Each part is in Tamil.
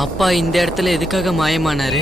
அப்பா இந்த இடத்துல எதுக்காக மாயமானாரு?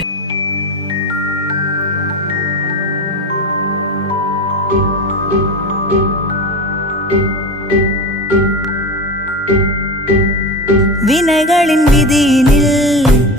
வினைகளின் விதியினில்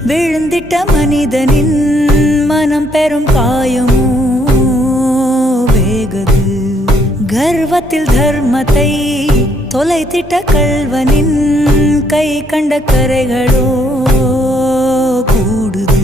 விழுந்திட்ட மனிதனின் மனம் பெறும் காயமோ வேகது. கர்வத்தில் தர்மத்தை தொலைத்திட்ட கள்வனின் கை கண்ட கரைகளோ கூடுது.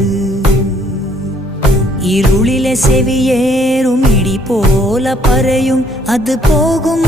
இருளிலே செவியேறும் இடி போல பறையும் அது போகும்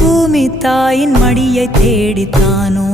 பூமி தாயின் மடியை தேடித்தானோ.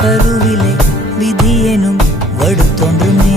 கருவிலே விதியெனும் வடுத்தொன்றுமே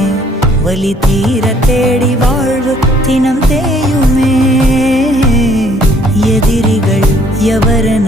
வலி தீர தேடி வாழ்வு தினம் தேயுமே. எதிரிகள் எவரென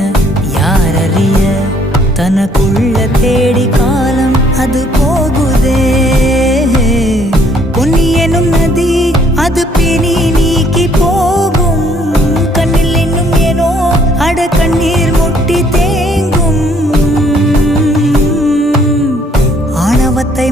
யாரறிய தனக்குள்ள தேடி காலம் அது போகுதே. பொன்னி எனும் நதி அது பிணி நீக்கி போகும். கண்ணில் இன்னும் ஏனோ அட கண்ணீர் முட்டி தேங்கும்.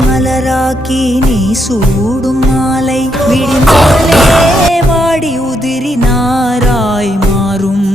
மலராக்கி நீ சூடும் மாலை விடிந்தாலே வாடி உதிரி நாராய் மாறும்.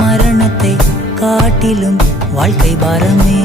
மரணத்தை காட்டிலும் வாழ்க்கை பாரமே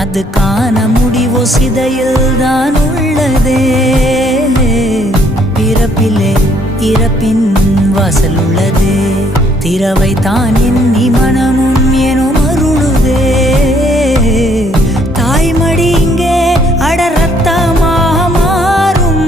அது காண முடிவோ சிதையில் தான் உள்ளதே. பிறப்பிலே இறப்பின் வாசல் உள்ளதே. திறவை தான் எண்ணி மனமும் ஏனோ மருளுதே. தாய்மடி இங்கே அட ரத்தமாக மாறும்.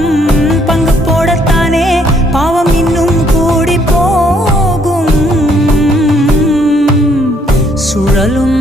பங்கு போடத்தானே பாவம் இன்னும் கூடி போகும். சுழலும்